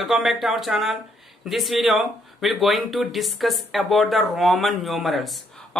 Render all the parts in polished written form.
Welcome back to our channel. In this video, we are going to discuss about the Roman numerals.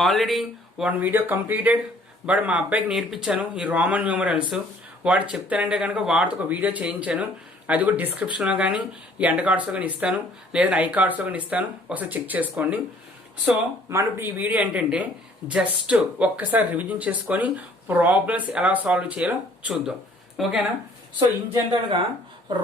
Already one video completed, but మా అబ్బాయికి నేర్పించాను ఈ Roman numerals. వాడు చెప్తానంటే కనుక వాడితో ఒక వీడియో చేయించాను. అది కూడా డిస్క్రిప్షన్లో కానీ ఈ ఎండ్ కార్డ్స్లో కానీ ఇస్తాను, లేదా ఐ కార్డ్స్లో కానీ ఇస్తాను. ఒకసారి చెక్ చేసుకోండి. సో మనకు ఈ వీడియో ఏంటంటే జస్ట్ ఒక్కసారి రివిజన్ చేసుకొని ప్రాబ్లమ్స్ ఎలా సాల్వ్ చేయాలో చూద్దాం. ఓకేనా? సో ఇన్ జనరల్ గా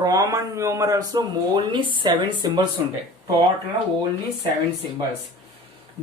రోమన్ న్యూమరల్స్ లో ఓన్లీ 7 సింబల్స్ ఉంటాయి. టోటల్ ఓన్లీ 7 symbols.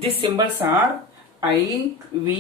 This symbols are I, V,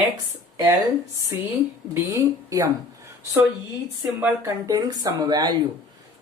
X, L, C, D, M. So each symbol containing some value.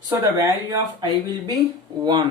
So the value of I will be 1.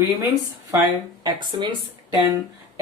V means 5, X means 10,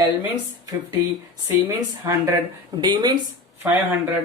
L means 50, C means 100, D means 500,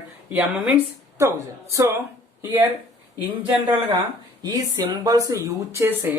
M means 1000. So here in general గా ఈ symbols use చేసే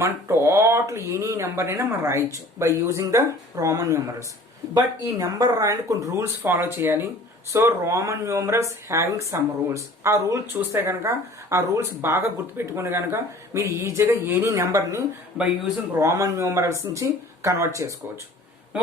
మన total any number అయినా మనం రాయొచ్చు by using the Roman numerals. But ఈ number రాయడానికి కొన్ని రూల్స్ ఫాలో చేయాలి. So Roman numerals having some rules. ఆ రూల్స్ చూస్తే కనుక ఆ రూల్స్ బాగా గుర్తుపెట్టుకుని కనుక మీరు ఈజీగా ఎనీ నెంబర్ ని బై యూజింగ్ రోమన్ న్యూమరల్స్ నుంచి కన్వర్ట్ చేసుకోవచ్చు.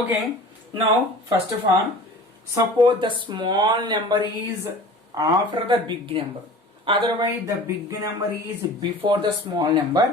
Okay, now first of all suppose the small number is after the big number. Otherwise, the big number is before the small number,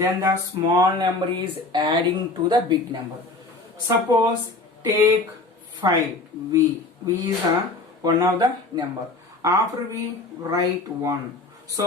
then the small number is adding to the big number. Suppose take 5, V. V is one of the number. After V, write 1. So,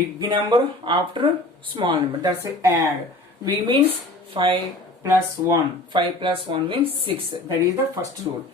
big number after small number. That's add. V means 5 plus 1. 5 plus 1 means 6. That is the first rule.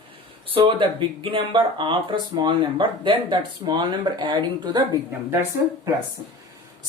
So the big number after small number, then that small number adding to the big number. That's a plus.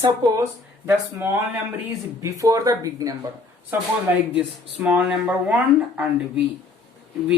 Suppose the small number is before the big number. Suppose like this, small number 1 and V.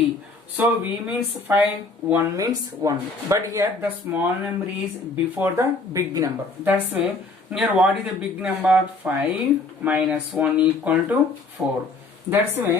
So V means 5, 1 means 1. But here the small number is before the big number. That's why here what is the big number? 5 minus 1 equal to 4. That's why,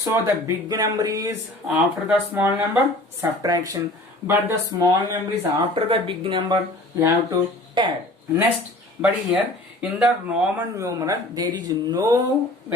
so the big number is after the small number, subtraction. But the small number is after the big number, you have to add. Next, but here in the Roman numeral, there is no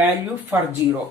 value for 0.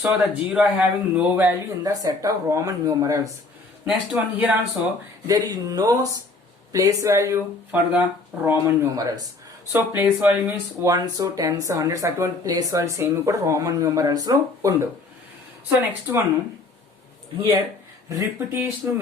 So the 0 having no value in the set of Roman numerals. Next one, here also, there is no place value for the Roman numerals. So place value means 1s, 10s, 100s అటువంటి place values ఏమి కూడా Roman numerals లో ఉండవు. So next one here repetition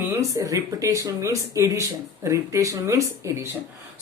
means addition.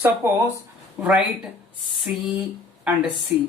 Suppose write C and C.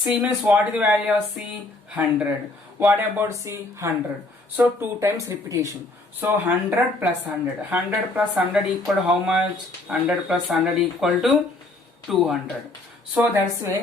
C means what is the value of C? 100. What about C? 100. So 2 times repetition. So 100 plus 100. 100 plus 100 equal to how much? 100 plus 100 equal to 200. So that's why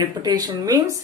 repetition means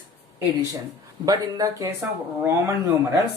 addition. But in the case of Roman numerals,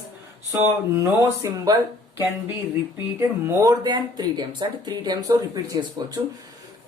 so no symbol can be repeated more than 3 times. అంటే 3 times repeat చేసుకోవచ్చు.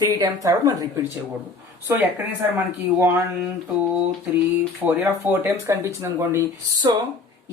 3 times తర్వాత మనం రిపీట్ చేయకూడదు. సో ఎక్కడైనా సరే మనకి 1, 2, 3, 4 ఇలా 4 times కనిపించింది అనుకోండి. సో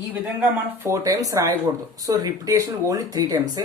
ఈ విధంగా మనం 4 times రాయకూడదు. So repetition only 3 times.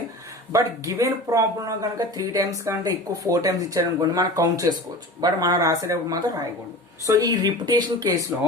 But given problem లో కనుక 3 times కంటే ఎక్కువ 4 times ఇచ్చారనుకోండి మనం కౌంట్ చేసుకోవచ్చు. బట్ మనం రాసేటప్పుడు మాత్రం రాయకూడదు. సో ఈ రిపిటేషన్ కేసులో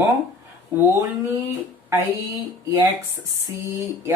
only I, X, C,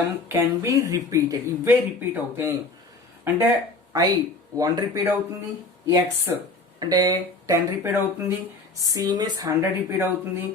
M can be repeated. ఇవే రిపీట్ అవుతాయి. అంటే I 1 రిపీట్ అవుతుంది, X అంటే 10 రిపీట్ అవుతుంది, C మీన్స్ 100 రిపీట్ అవుతుంది,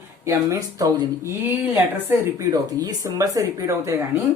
M మీన్స్ 1000. ఈ లెటర్స్ రిపీట్ అవుతాయి, ఈ సింబల్స్ రిపీట్ అవుతాయి. కానీ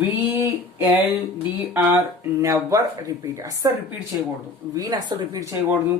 VLDR నెవర్ రిపీట్. అస్సలు రిపీట్ చేయకూడదు. వీని అస్సలు రిపీట్ చేయకూడదు,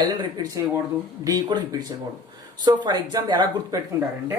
ఎల్ రిపీట్ చేయకూడదు, డి కూడా రిపీట్ చేయకూడదు. సో ఫర్ ఎగ్జాంపుల్ ఎలా గుర్తుపెట్టుకుంటారంటే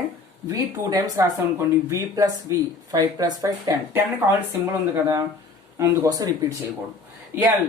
V 2 times రాస్తాం అనుకోండి, V plus V 5 plus 5 10. 10 కి ఆల్రెడీ సింబల్ ఉంది కదా, అందుకోసం రిపీట్ చేయకూడదు. L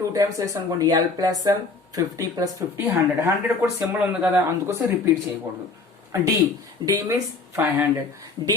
2 times వేస్తాం అనుకోండి, L plus L 50 plus 50 100. 100 కూడా సింబల్ ఉంది కదా, అందుకోసం రిపీట్ చేయకూడదు. D means 500. D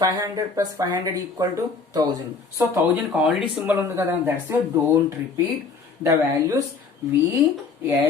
500 plus 500 equal to 1000. So 1000 కి ఆల్రెడీ సింబల్ ఉంది కదా, that's why don't repeat the values V,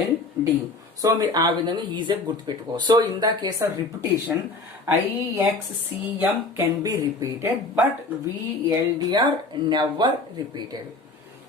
L, D. So మీరు ఆ విధంగా ఈజీగా గుర్తుపెట్టుకో. So in the case of repetition I, X, C, M can be repeated but V, L, D are never repeated.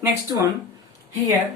Next one here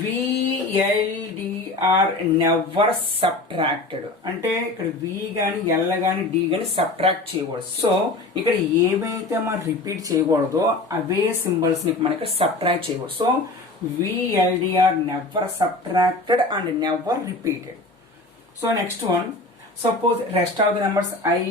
VLDR never subtracted అంటే ఇక్కడ V గాని L గాని D గాని సబ్ట్రాక్ట్ చేయకూడదు. సో ఇక్కడ ఏవైతే మనం రిపీట్ చేయకూడదో అవే సింబల్స్ ని మనకి సబ్ట్రాక్ట్ చేయకూడదు. So VLDR never subtracted and never repeated. So next one, suppose rest of the numbers I,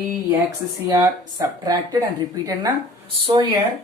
X, C are subtracted and repeated na. So here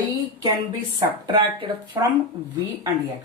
I can be subtracted from V and X.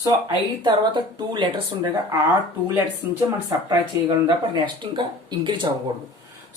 So I తర్వాత 2 లెటర్స్ ఉంటాయి కదా, ఆ 2 లెటర్స్ నుంచే మనం సబ్ట్రాక్ట్ చేయగలం తప్ప రెస్ట్ ఇంకా ఇంక్రీజ్ అవ్వకూడదు.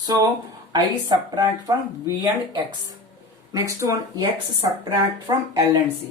So I subtract from V and X. Next one, X subtract from L and C.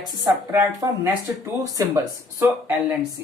X subtract from next 2 symbols. So L and C.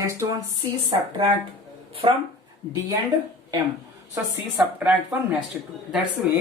Next one, C subtract from D and M. So C subtract from next 2. That's way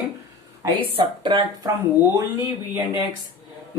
I subtract from only V and X.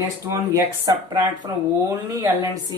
Next one, X subtract from only L and C.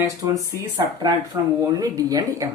Next one, C subtract from only D and M.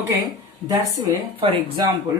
Okay, that's way. For example,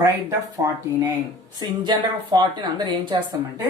write the 49. So in general 14 అందరూ ఏం చేస్తామంటే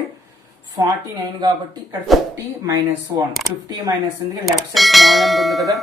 49 కాబట్టి ఇక్కడ 50 minus 1. 50 minus ఎందుకంటే left side small number ఉంది కదా,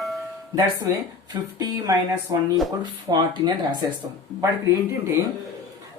that's way 50 minus 1 ఈక్వల్ 14 అని రాసేస్తాం. బట్ ఇక్కడ ఏంటంటే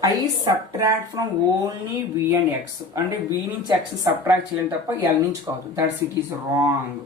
I subtract from only V and X. అంటే V నుంచి X సబ్ట్రాక్ట్ చేయాలి తప్ప L నుంచి కాదు. That's it is wrong.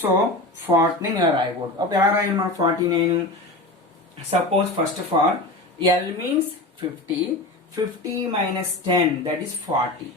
So 49 ఇలా రాయకూడదు. అప్పుడు ఎలా రాయాలి మనం 49? Suppose first of all L means 50. 50 minus 10 that is 40.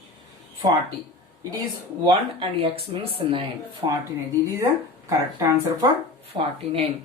40. It is 1 and X means 9. 49. It is the correct answer for 49.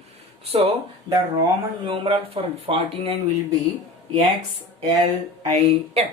So the Roman numeral for 49 will be XLIX.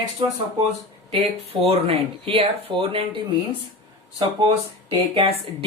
Next one, suppose take 490. Here 490 means, suppose take as D.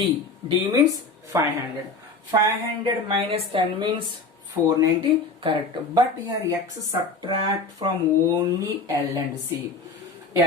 D means 500. 500 minus 10 means 490. Correct. But here X subtract from only L and C.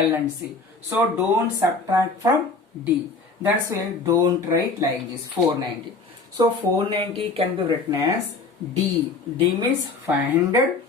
L and C. So don't subtract from D. That's why don't write like this 490. So 490 can be written as D. D means 500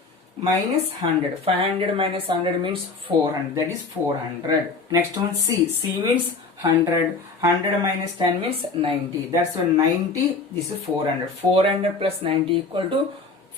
minus 100. 500 minus 100 means 400. That is 400. Next one, C. C means 100. 100 minus 10 means 90. That's why 90. This is 400. 400 plus 90 equal to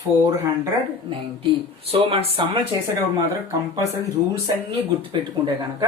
490. సో మనం సమ్ చేసేటప్పుడు మాత్రం compulsory rules అన్ని గుర్తుపెట్టుకుంటే కనుక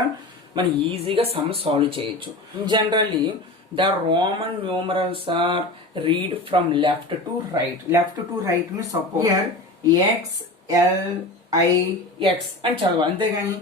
మనం ఈజీగా some solve చేయొచ్చు. Generally the Roman numerals are read from left to right. Left to right means suppose here X L I X అని చదవాలి, అంతేగాని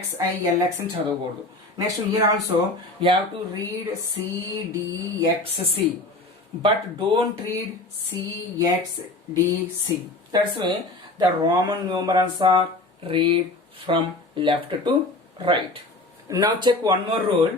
X I L X అని చదవకూడదు. Next here also you have to read C D X C, but don't read C X D C. That's why the Roman numerals are read from left to right. Now check one more rule.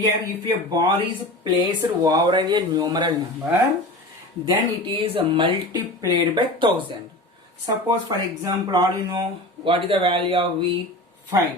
Here if a bar is placed over a numeral number, then it is multiplied by 1000. Suppose for example, all you know what is the value of V? 5.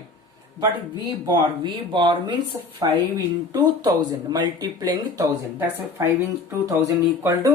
But V bar means 5 into 1000, multiplying 1000. That's why 5 into 1000 equal to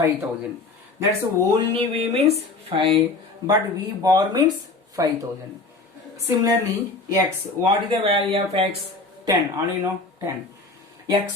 5000. That's only V means 5, but V bar means 5000. Similarly, X, what is the value of X? 10, all you know 10. X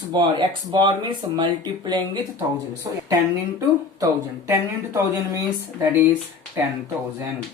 bar means multiplying with 1000. So 10 into 1000. 10 into 1000 means that is 10,000.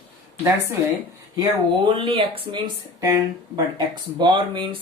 That's why here only X means 10, but X bar means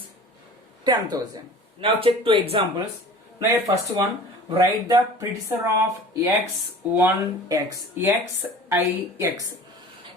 10,000. Now check two examples. Now here first one, write the predecessor of X1X. XIX.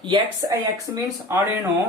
XIX means all you know.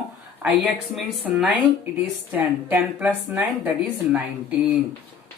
Ix means 9, it is 10. 10 plus 9, that is 19.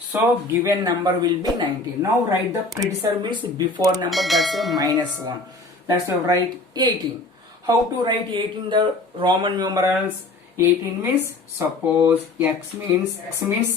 So given number will be 19. Now write the predecessor means before number, that's a minus 1. That's why write 18. How to write 18 the Roman numerals? 18 means, suppose X means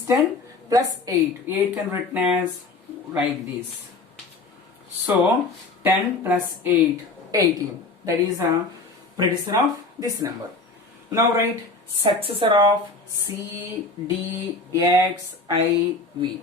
10 plus 8. 8 can written as like this. So 10 plus 8, 18. That is a predecessor of this number. Now write successor of C, D, X, I, V.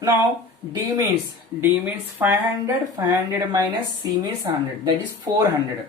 Now D means 500. 500 minus C means 100. That is 400.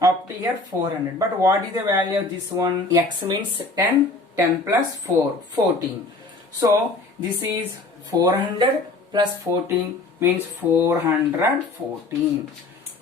Up to here 400. But what is the value of this one? X means 10. 10 plus 4, 14. So This is 400 plus 14 means 414.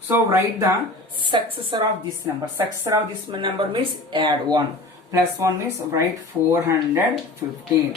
So write the successor of this number. Successor of this number means add 1. Plus 1 means write 415.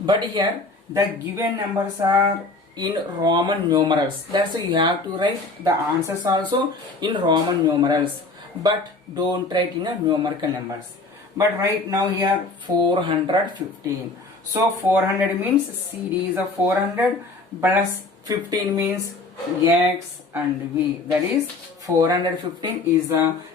But here the given numbers are in Roman numerals. That's why you have to write the answers also in Roman numerals. But don't write in a numerical numbers. But right now here 415. So 400 means CD is a 400 plus 15 means X and V. That is 415 is the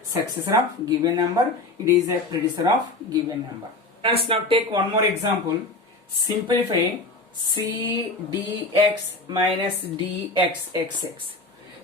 successor of given number. It is a predecessor of given number. Let's now take one more example. Simplify C dx minus dxxx.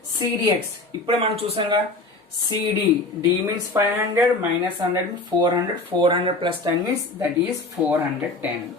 C dx. ఇప్పుడు మనం చూసాంగా CD. D means 500 minus 100 means 400. 400 plus 10 means that is 410.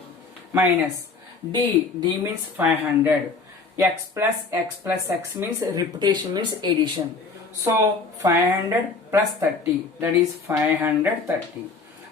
Minus D. D means 500. X plus x means repetition means addition. So 500 plus 30 that is 530.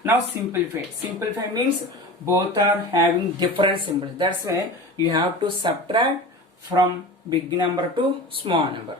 Now simplify. Simplify means both are having different symbols. That's why you have to subtract from big number to small number.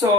So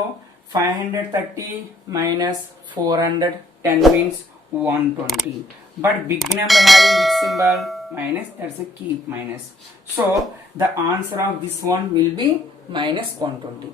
530 minus 410 means 120. But big number having which symbol? Minus, that's a keep minus. So the answer of this one will be minus 120.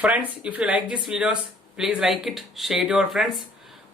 Friends, if you like these videos, please like it, share it to your friends.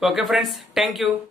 Okay friends, thank you.